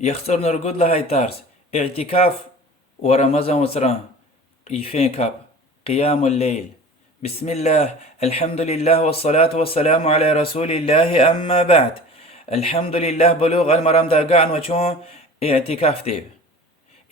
يختار نرقد لهاي تارس اعتكاف ورمضان وسران يفين كاب قيام الليل. بسم الله، الحمد لله، والصلاة والسلام على رسول الله، أما بعد. الحمد لله بلوغ المرام داقان وشون اعتكاف ديب.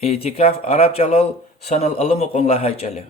اعتكاف عرب جلال سنة الألمقون لهاي جلال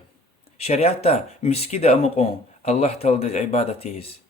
شريعتا مسكيدة أمقون الله تلدز عبادتيز.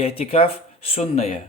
اعتكاف سنة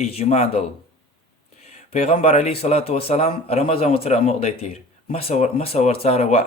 إجماع دل پیغمبر علیه الصلاة والسلام رمضان وتر مقديتير ما صور صار وا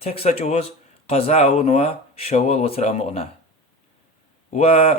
تكسا جوز قضاء ونوا شوال وتر مقنا و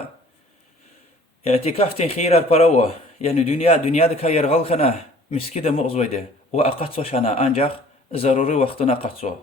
اعتكاف تنخير البروا يعني دنيا دكا يرغل خنا مسكيدة مغزويده وأقصو شنا أنجح ضروري وقتنا قصو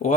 و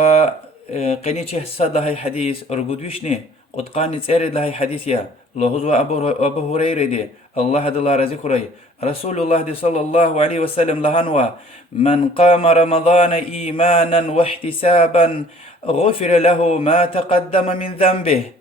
قنيتي حساد لهي حديث رغدوشني قد قاني تسيرد لهي حديثيا لهزو أبو هريرة دي الله دلار ذكري رسول الله دي صلى الله عليه وسلم لهنوا من قام رمضان إيمانا واحتسابا غفر له ما تقدم من ذنبه.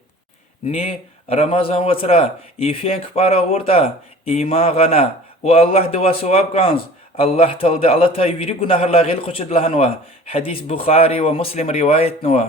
ني رمضان وترا يفين كبارا ورتا إيمان غنا والله دوا سواب كانز الله تلد الله تايفيري قناهر لا غير قشد لهنوا حديث بخاري ومسلم رواية نوا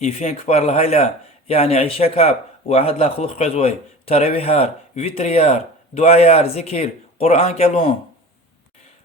يفين كبار لهايلا يعني عشاكاب واحد لا خلق قزوي تراويهار ويتريار دعايار ذكر قرآن كلون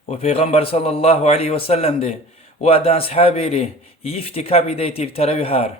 وبيغمبر صلى الله عليه وسلم دي وادان صحابي دي يفتي كابي ديتير تراويهار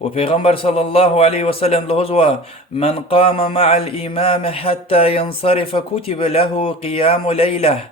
وبيغمبر صلى الله عليه وسلم لهزوا من قام مع الإمام حتى ينصرف كتب له قيام ليلة.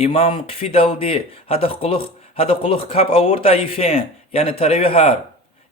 إمام قفيدل دي هذا قلوخ كاب أورتا يفين يعني تراويهار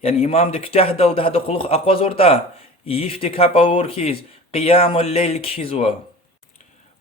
يعني إمام دي كتاهدل ده هذا قلوخ أقوى زورتا يفتي كاب أوركيز قيام الليل كيزوا.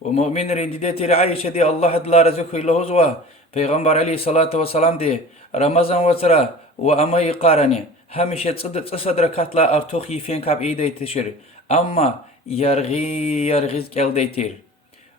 ومؤمن رنديتي رعايشة دي الله دلا رزقه لهزوا پیغمبر عليه الصلاة والسلام دي رمضان وترا وأمي قارني همشه تصدر كاتلا أرتوخ يفين كاب إيدي تشير أما يرغيز كال ديتير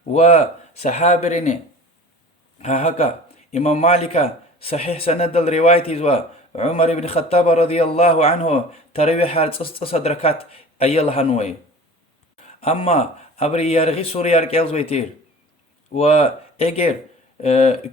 وصحابريني هكا إمام مالك صحيح سند الرواية زوا عمر بن الخطاب رضي الله عنه تروي حال تصدر كات أيل هنوي أما أبري يرغي سوريار كال زويتير وإجر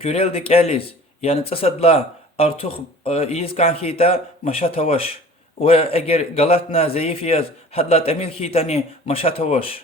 كوريل دي كاليز يعني تصدلا أرتوخ إيز كان خيتا مشاتوش وأجر غلطنا زيفيز حدلات أمين خيتاني مشاتوش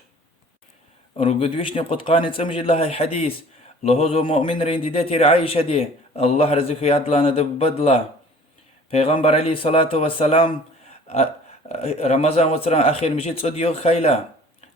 رقدوشني قد قانت سمجد لها حديث لهوزو مؤمن رنديدتي رعايشة دي الله رزقه يدلانا دبدلا پیغمبر عليه الصلاة والسلام رمضان وتران أخير مجد صديق خيلا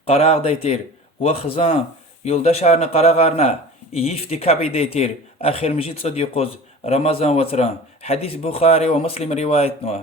قراغ ديتير وخزان يلدشارنا قراغارنا يفتي كابي ديتير أخير مجد صديقوز رمضان وتران حديث بخاري ومسلم رواية نوا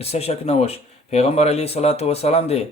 السشك نوش پیغمبر عليه الصلاة والسلام دي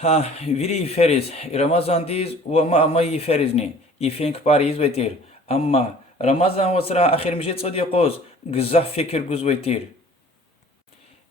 ها ويري فريز رمضان ديز وما مي فريزني يفين كباريز ويتير أما رمضان وتران أخير مجد صديقوز قزاف فكر قزويتير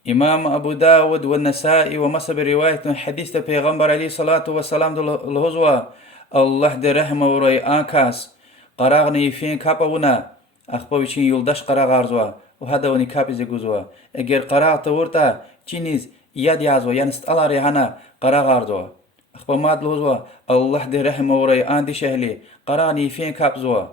إمام أبو داود والنسائي ومسب رواية حديث پیغمبر عليه الصلاة والسلام الهزوة الله دي رحمه وروي آنكاس قراغني يفين كابونا أخبوشين يلدش قراغ عرزوا وهذا وني كابي زيقوزوا اگر قراغ تورتا چينيز ياد يعزوا يعني استقلا ريحانا قراغ عرزوا أخبو ماد الهزوة الله دي رحمه وروي آن دي شهلي قراغني يفين كابزوا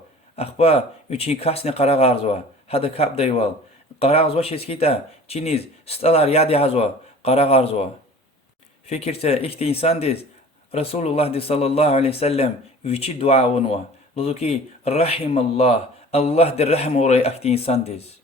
أخبو يوچين كاسني قراغ عرزوا هذا كاب ديوال قراغ زوا شسكيتا چينيز استقلا ياد يعزوا قراغ عرزوا فكرتا اختي إنسان ديز رسول الله دي صلى الله عليه وسلم ويشي دعاء ونوا لذوكي رحم الله دي رحم وراي اختي إنسان ديز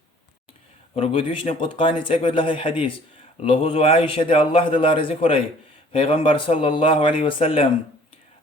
رقودوشني قد قانت اقود لهي حديث لهوزو عايشة دي الله دي لارزيك وراي پیغمبر صلى الله عليه وسلم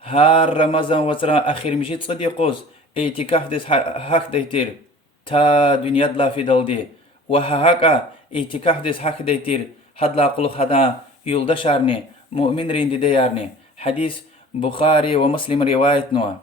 هار رمضان وترا أخير مجيد صديقوز اعتكاف ديز حق ديتير تا دنيا دلا في دل دي وهاكا اعتكاف ديز حق ديتير حد لا قلق حدا يلدشارني مؤمن ريندي ديارني حديث بخاري ومسلم رواية نوا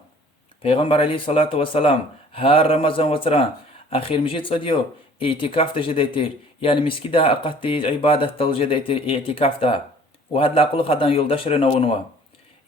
پیغمبر عليه الصلاة والسلام هار رمضان وترا أخير مجيد صديو اعتكاف تجديتير يعني مسكدا أقتي عبادة تلجديتير اعتكاف دا وهذا لا قلق حدا يلدشرنا ونوا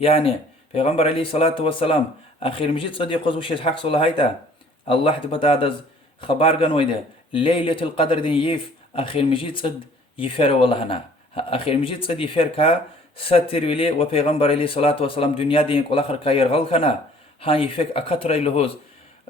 يعني پیغمبر عليه الصلاة والسلام أخير مجيد صديق وش حق صلى هيدا الله تبتادز خبر جنويده ليلة القدر دين يف أخير مجيد صد يفر والله هنا أخير مجيد صد يفر كا ستر ولی و پیغمبر علیه الصلاة والسلام دنیا دین کل آخر کایر غل کنه ها یفک اکتر لحوز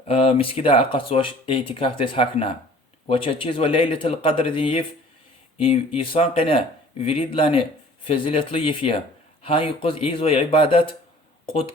مسجد اقصوش اعتکاف دست حکنا و چه چیز و لیلة القدر دین یف ایسان قنه ورید لانه فضیلت لیفیه ها یقض ایز و عبادت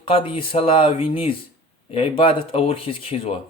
قد يصلا وينيز عبادة أور خيزوا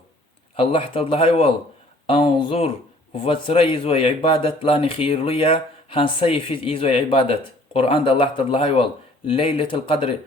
الله تعالى وال أنظر وتريز وعبادة لا نخير ليا هنسيف إيز وعبادة قرآن الله تعالى وال ليلة القدر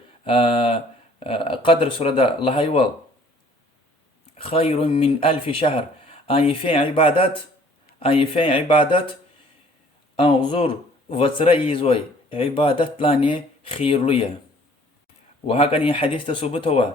قدر سورة الله وال خير من 1000 شهر يفين عبادات أنظر وتريز وعبادة لا نخير ليا وهكذا حديث ثبوت هو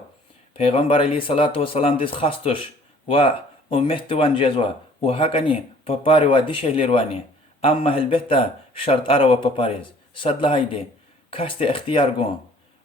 پیغمبر علیه الصلاة والسلام دست خاستش و امت وان جزوا وهكذا بپاری و دیشه لیروانی اما هلبته شرط اره و پپاریز صد لهایده کاست اختیار گون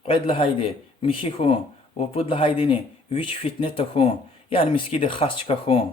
قید لهایده میخی خون و بود لهایده نی ویچ فتنه تخون یعنی مسکید خاست که خون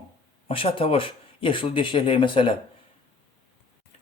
ماشا توش یشل دیشه لی مثلا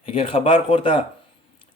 اگر خبر قرده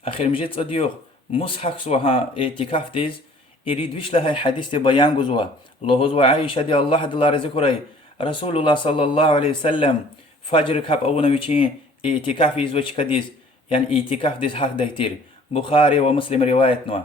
اخیر مجید صدیوخ مصحف وها اعتکاف دیز يريد وش لها حديث بيان جزوا لهوز وعائشة دي الله دلار ذكره رسول الله صلى الله عليه وسلم فجر كاب أونا ويشين اعتكاف يزوج كديز يعني اعتكاف ديز حق دهتير بخاري ومسلم رواية نوا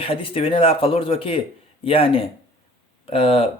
حديث تبين لها قلورز وكي يعني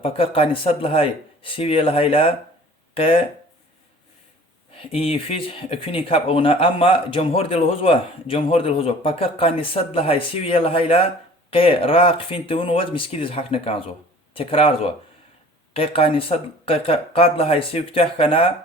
بكا قاني صد لهاي سوية لهاي لا ق فيز كوني كاب أونا أما جمهور دل بكا قاني صد لهاي سوية لهاي لا قي راق فين تون وز مسكيد حقنا كانزو تكرار زو قي قاني صد قاد لهاي سيو كتاخنا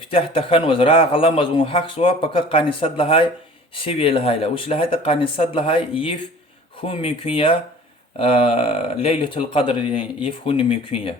كتاح تخن وز راق لمز ومحقسوا بكا قاني صد لهاي سيوي لهاي لا وش لهاي قاني صد لهاي يف خون ميكويا ليلة القدر يف خون ميكويا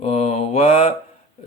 و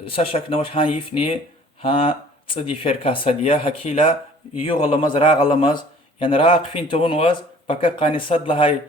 ساشك نوش ها يفني ها تصدي فركا صديا هكيلا يغلمز راق لمز يعني راق فين تون وز بكا قاني صد لهاي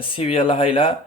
سيويا لهاي لا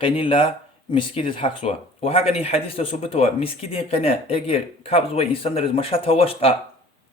قيني لا مسكيد حقسوا وهكذا حديث ثبتوا مسكيد قنا اجر كابز وانسان رز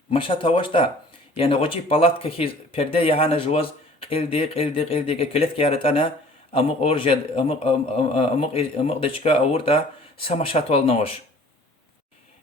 مشات واشتا يعني غجي بلات كخيز پرده يهانا جواز قلدي كلت كيارت انا امق اورجد امق دچكا اورتا سمشات والنوش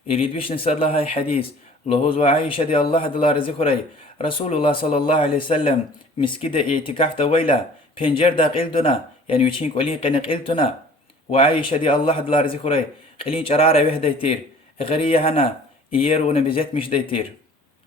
يريد بيش نسال لهاي حديث لهوز وعائشة دي الله دلار ذكري رسول الله صلى الله عليه وسلم مسكيد اعتكاف دويلا پنجر دا قلدنا يعني وچين قولين قنا قلتنا وعائشة دي الله دلار ذكري قلين چرارة وحده تير غرية هنا ييرون بزيت مش ديتير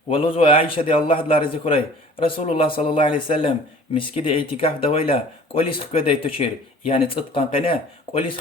ولوز وعائشة دي الله دلار ذكري رسول الله صلى الله عليه وسلم مسكيد اعتكاف دويلا قوليس خكده تشير يعني تصدقان قنا قوليس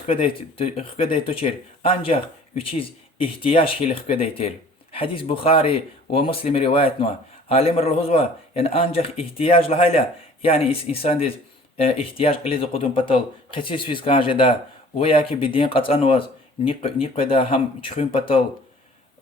خكده تشير انجاخ وچيز احتياج هي خكده تير حديث بخاري ومسلم روايتنا عالم الرهوزوا يعني انجح احتياج لهايلا يعني انسان ديز احتياج قليز قدوم بطل خصيص فيز كانجه دا وياكي بدين قطعنوز نيقدا هم چخون بطل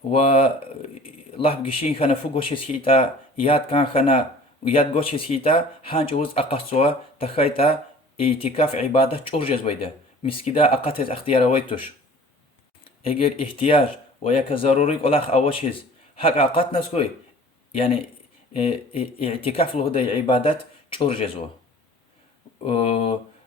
و الله بگشين خنا فوگوش سيتا ياد كان خنا وياد گوش سيتا هانج وز اقصوا تخيتا اعتكاف عبادة چورجز ويدا مسكيدا اقاتز اختيار ويتوش اگر احتياج وياك ضروري قلاخ اوشيز حق اقات نسكوي يعني اعتكاف له ده عبادات چورجزو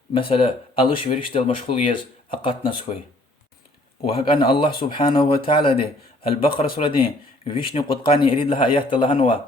مثلا alış veriştel مشغول يز اقات نسكوي وهك ان الله سبحانه وتعالى ده البقرة سورة دي ويشني قد قاني اريد لها ايات الله هنوا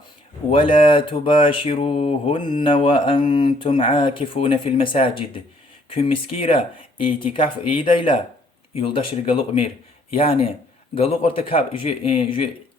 ولا تباشروهن وانتم عاكفون في المساجد كم مسكيرة اعتكاف ايدايلا يلدش رقلق مير يعني قالوا ارتكاب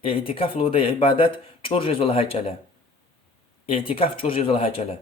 اعتكاف له ده عبادات چورجز ولا هايجلا اعتكاف چورجز ولا هايجلا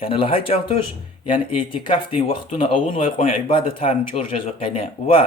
يعني لا هايجلتوش يعني اعتكاف دي وقتنا اون ويقون عبادة هان چورجز وقنا و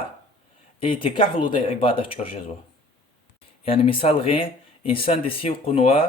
اعتكاف له ده عبادة چورجز يعني مثال غير انسان دي سيو قنوا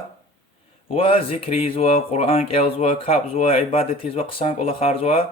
وذكريز وقرآن كيلز وكابز وعبادتيز وقسانك ولا خارز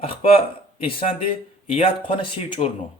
اخبا انسان دي ياد قنا سيو چورنو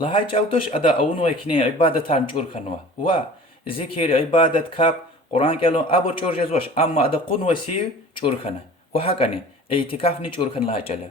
لهاي جالتوش ادا اونو اكني عبادة تان چور خنوا و ذكر عبادة كاب قرآن كيلو ابو چور جزوش اما ادا قن وسي چور خنا وهكذا اعتكاف ني چور خن لهاي جاله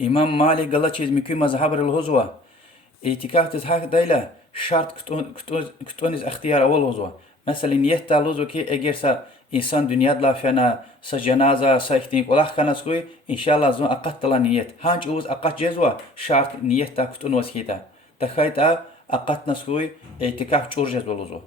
امام مالك قال چیز مكي مذهب الهزوا اعتكاف تزحق دايلا شرط كتونز اختيار اول هزوا مثلا نيت لوزو كي اگر سا إنسان دنيا دلا فينا سجنازة سايختين ولا خناسكوي إن شاء الله زون أقت لا نيت هانج أوز أقت جزوا شرط نيت تاكتون وسكيتا تخيتا أقت نسكوي اعتكاف شور جزولوزو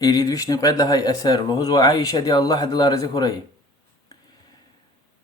يريد ويش نقعد لهاي أثر لهزو عايشة دي الله دلا رزق رأي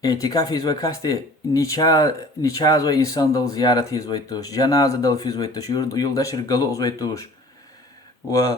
اعتكاف يزوي كاستي نيشا زوي إنسان دل زيارة يزوي توش جنازة دل في زوي توش يلدش رجلو زوي توش و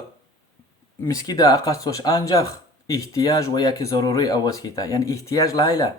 مسكيدا أقصوش أنجخ احتياج وياك ضروري أوز كيتا يعني احتياج لايلا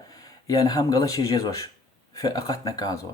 يعني هم قلش يجزوش في أقتنا كازوا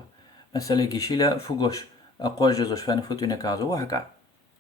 مثلا جيشيلا فوقوش أقول جزوش فانا فوتونا كازوا وهكا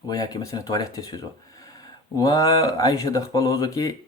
وياك مثلا تواليت تسويزوا وعايشة دخبال هزوكي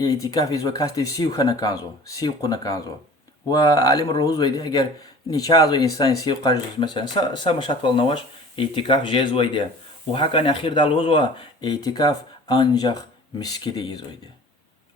اعتكاف يزوا كاستي سيو خنا كازوا سيو قنا كازوا وعلم الرهوز ويدي اگر نيشازو إنسان سيو قاجز مثلا سامشات والنواش اعتكاف جيز ويدي وهكا أخير دالوزوا اعتكاف أنجخ مسكيدي يزويدي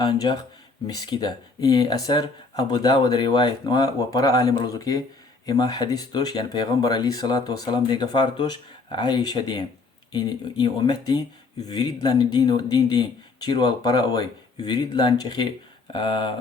أنجخ مسكيدة أثر أبو داود رواية نوا وبراء عالم رزقي إما حديث توش يعني پیغمبر عليه الصلاة والسلام دي غفار توش عايشة دين إن أمتي فريد لان دين تيرو البراء وي فريد لان تخي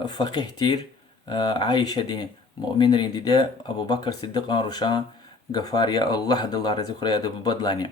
فقه تير عايشة دين مؤمن رين دي أبو بكر صديق روشان غفار يا الله دل رزق ريا بدلاني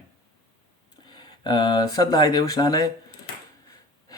صد هايدي وش لاني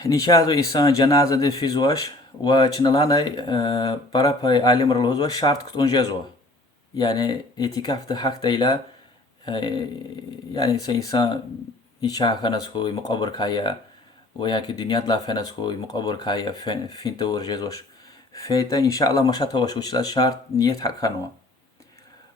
نيشازو إنسان جنازة دي فيزوش وچنلاني برابي عالم رلوزو شرط كتون جزو يعني اعتكاف ده حق ديلا يعني إنسان نيشا خانس خوي مقبر كايا وياك الدنيا دلا فنس خوي مقبر كايا فين تور جزوش فيتا إن شاء الله ما شاتوش وش لا شرط نيت حق خانوا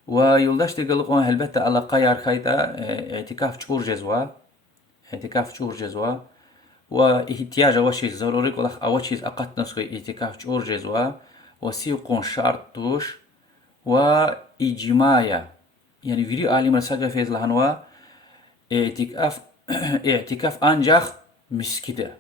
ويلدش تقلقون هلبتا على قيار خايتا اعتكاف شور جزوا اعتكاف شور جزوا واحتياج أول شيء ضروري كل أول شيء أقت نسخة اعتكاف شور جزوا وسيقون شرط توش وإجماعية يعني فيديو عالم رسالة في الهنوا اعتكاف أنجخ مسكدة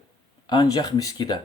أنجخ مسكدة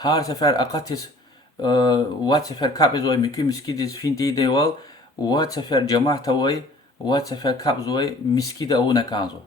هار سفر أقتس وات سفر كابزوي مكي مسكدة فين تي ديوال وات سفر جماعة توي وات سفر كابزوي مسكدة أو نكانزو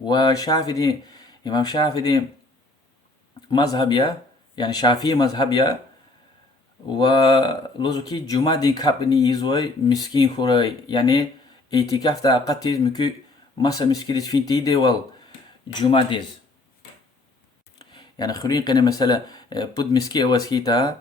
وشافدي إمام شافدي مذهبية يعني شافعي مذهبية ولوزكي جمعة دين كابني يزوي مسكين خوراي يعني اعتكاف تا قتيز مكي مسا مسكيدس فين تيدي وال جمعة ديز يعني خورين قنا مثلا بود مسكي اواسكيتا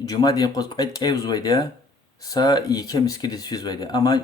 جمعة دين قوز قد ايو زويدا سا يكي مسكيدس في زويدا اما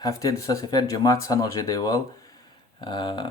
هفته دسا سفر جماعة سانال جدي وال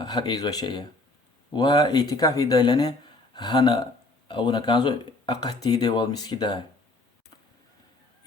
حق ايزو شيء واعتكاف إذا لنا هنا أو نكانزو أقتي دي والمسكدة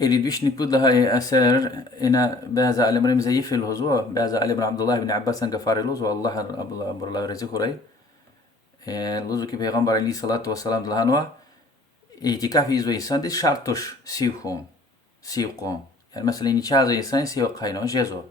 اللي بيش نقول لها أثر إن بعض الأمر زيف الهزوة بعض الأمر عبد الله بن عباس غفار له والله أبو الله رزقه رأي لوزو كي پیغمبر عليه الصلاة والسلام دلهانوا اعتكاف يزوي إنسان دي شرطش سيوكم يعني مثلا نشاز إنسان سيو قاينو جزو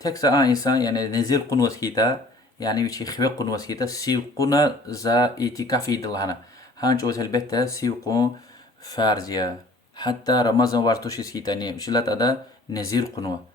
تكسا إنسان يعني نزيل قنوس كيتا يعني وشي خبق وسيتا سيقنا زا اعتكافي دلهنا هانج اوز البتة سيقون فارزيا حتى رمضان وارتوشي سيتاني مشلات ادا نزير قنوة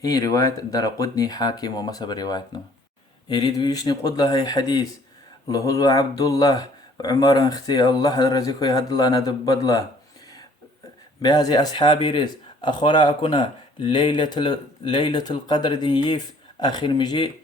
هي رواية درقدني حاكم ومسب روايتنا يريد ويشني قد لها حديث لهزو عبد الله عمر اختي الله رزقه يهد الله ندب الله بهذه أصحابي رز أخورا أكونا ليلة القدر دين يف أخير مجي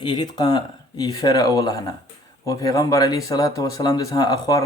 يريد قا يفرا أولهنا وبيغمبر عليه الصلاة والسلام دسها أخوار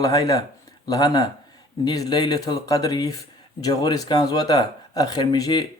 لهنا نيز ليلة القدر يف جغوريس كان زوتا آخر مجي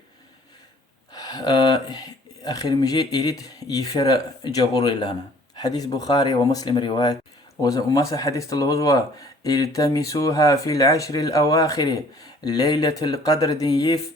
يريد يفرا جغوري لهنا حديث بخاري ومسلم رواية ومسا حديث الوزوى التمسوها في العشر الأواخر ليلة القدر دين يف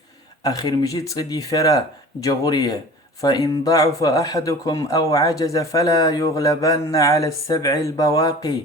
آخر مجي تصد يفرا جغوريه فإن ضعف أحدكم أو عجز فلا يغلبن على السبع البواقي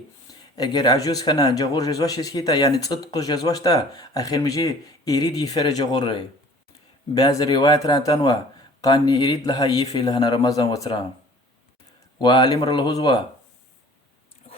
اگر عجوز كنا جغور جزواش سكيتا يعني تصدق جزواش تا أخير مجي يريد يفر جغور بعض الروايات راتنوا قاني يريد لها يفي لهنا رمضان وتران وعلم الهزوة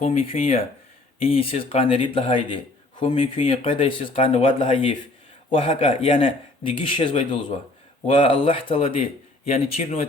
هم يكوية إي سيز قان يريد لها يدي هم يكوية قيدا يسيز قان واد لها يف وهكا يعني دقيش جزوة يدلزوا والله تعالى دي يعني تشيرنو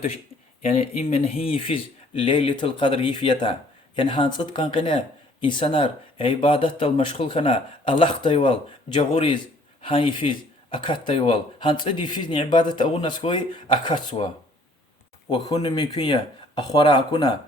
يعني إمن هي فيز ليلة القدر يفيتا يعني هان صدقا قنا إنسانار عبادة المشغول خنا الله تيوال جغوريز هاي فيز أكات تيوال هانتصدي فيزني عبادة أول ناس كوي أكات سوا وكون ميكوية أخورا أكونا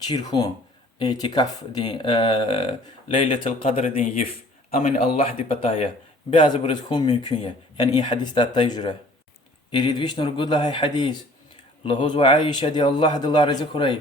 تشيرخون اعتكاف دي ليلة القدر دي يف أمن الله دي بتايا بعض برز خون ميكوية يعني إيه حديث دا تجرى يريد ويش نرقود لها حديث لهوز وعايشة دي الله دلار ذكري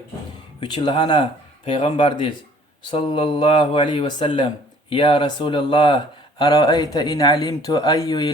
ويش لهانا پیغمبر ديز صلى الله عليه وسلم يا رسول الله أرأيت إن علمت أي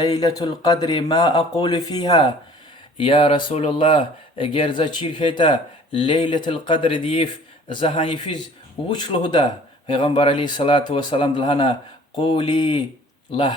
ليلة القدر ما أقول فيها يا رسول الله جرزا تشيرخيتا ليلة القدر ديف زهان يفيز وش لهدا پیغمبر عليه الصلاة والسلام دلهانا قولي له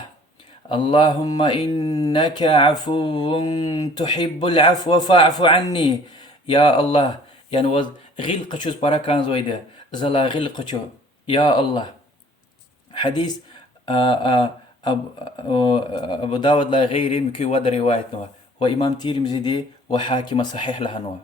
اللهم إنك عفو تحب العفو فاعف عني يا الله يعني وز غلقشوز باراكان زويدة زلا غلقشو يا الله حديث أبو داود لا غيري مكي ود رواية نوع وإمام ترمذي دي وحاكم صحيح لها نوع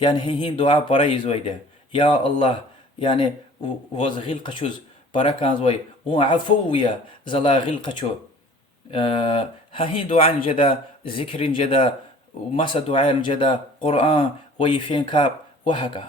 يعني هين دعاء براي زويدة يا الله يعني وز غلقشوز باراكان زوي وعفوية زلا غلقشو هين دعاء جدا ذكر جدا ومسا دعاء جدا قرآن ويفين كاب وهكا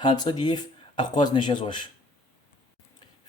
هانصديف أقواز نجزوش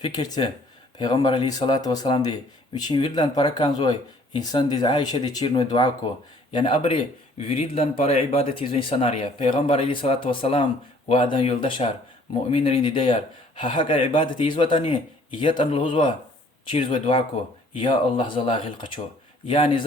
فكرته پیغمبر علیه الصلاة والسلام دی وچین ویردلان پارا کانزوی انسان دی عایشه دی چیرنو دعا کو yani abri viridlan para ibadeti zin sanarya peygamber aleyhi salatu vesselam وعدان yoldaşar müminlerin diyar haka ibadeti izvatani yatan lhuzwa çirzwe dua ko ya Allah zalagil qacho yani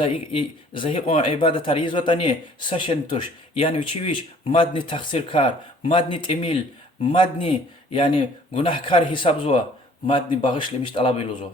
zahiqo ibadet izvatani sashentush yani uçiviş madni taksir kar madni temil madni yani günahkar hesabzwa madni bağışlamış alabiluzo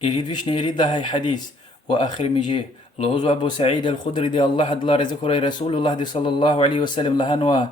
iridvish ne irida hay hadis وآخر ميجي لوز أبو سعيد الخدري دي الله أدلا رزقه رسول الله دي صلى الله عليه وسلم لهنوا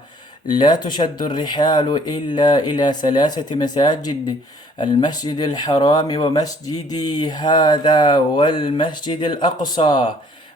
لا تشد الرحال إلا إلى 3 مساجد المسجد الحرام ومسجدي هذا والمسجد الأقصى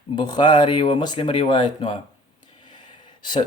بخاري ومسلم رواية نوع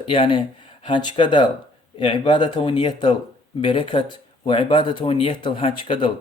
يعني هانش كدل عبادة ونيتل بركة وعبادة ونيتل هانش كدل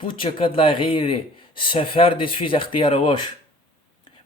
بوتش كدلا غيري سفر ديس فيز اختيار وش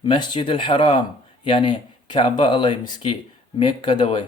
مسجد الحرام يعني كعبة الله مسكي مكة دوي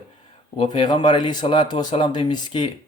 وبيغمبر عليه الصلاة والسلام دي مسكي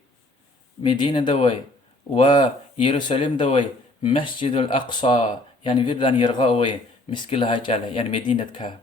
مدينة دوي ويروسلم دوي مسجد الأقصى يعني فيردان يرغاوي مسكي لها جالة يعني مدينة كا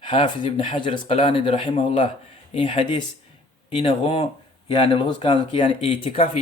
حافظ ابن حجر اسقلاني رحمه الله إن حديث إن غون يعني الهوز كان يعني اعتكاف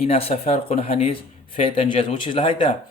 هنا سفر قنهانيز فيت انجاز وچيز لهايدا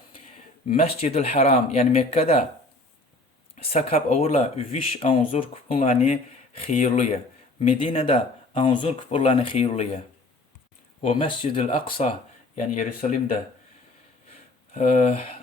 مسجد الحرام يعني مكة دا سكاب اورلا ويش انظر كبرلاني خيرلية مدينة دا انظر كبرلاني خيرلية ومسجد الأقصى يعني يروسلم دا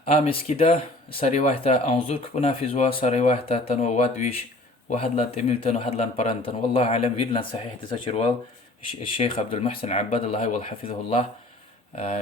آمسكي دا سريواحتا انظر كبنا في زوا سريواحتا تنو وادويش وهدلان تميلتن وهدلان برانتن والله أعلم فيرلان صحيح تسجروال الشيخ عبدالمحسن عباد الله والحفظه الله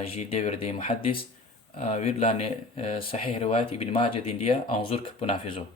جي ديفر دي محدث ويرلاني صحيح رواية ابن ماجه دين ديا انظر كبنافذو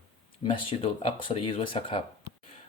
مسجد الأقصى يز وسكاب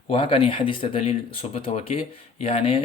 وهكذا حديث دليل ثبوت وكي يعني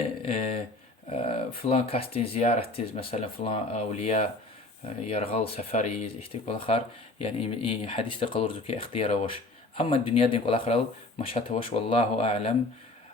فلان كاستين زيارة مثلا فلان أولياء يرغل سفري احتيق الآخر يعني حديث تقلر زكي اختيار وش أما الدنيا دين الآخر مشات وش والله أعلم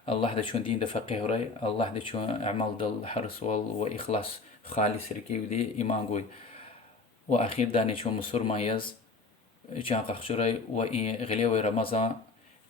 الله ده شون دين ده فقيه رأي الله ده شون أعمال دل حرص وإخلاص خالص ركي ودي إيمان قوي وأخير داني شو مصور مايز جان قخشري وإن غليوي رمضان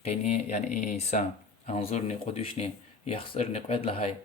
قيني يعني إنسان أنظرني قدوشني يخسرني قعد لهاي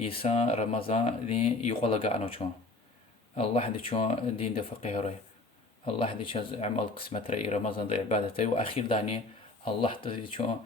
إنسان رمضان دي يقول عنه شو الله دي شو دين ده فقيه رأي الله دي شو عمل قسمة رأي رمضان ده عبادته وأخير داني الله دي شو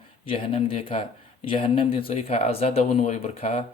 جهنم دي صيكا عزاده ونوي بركا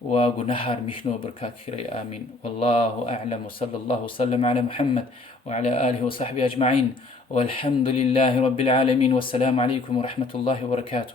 وجنهار مشنو بركات خيري آمين والله أعلم وصلى الله وسلم على محمد وعلى آله وصحبه أجمعين والحمد لله رب العالمين والسلام عليكم ورحمة الله وبركاته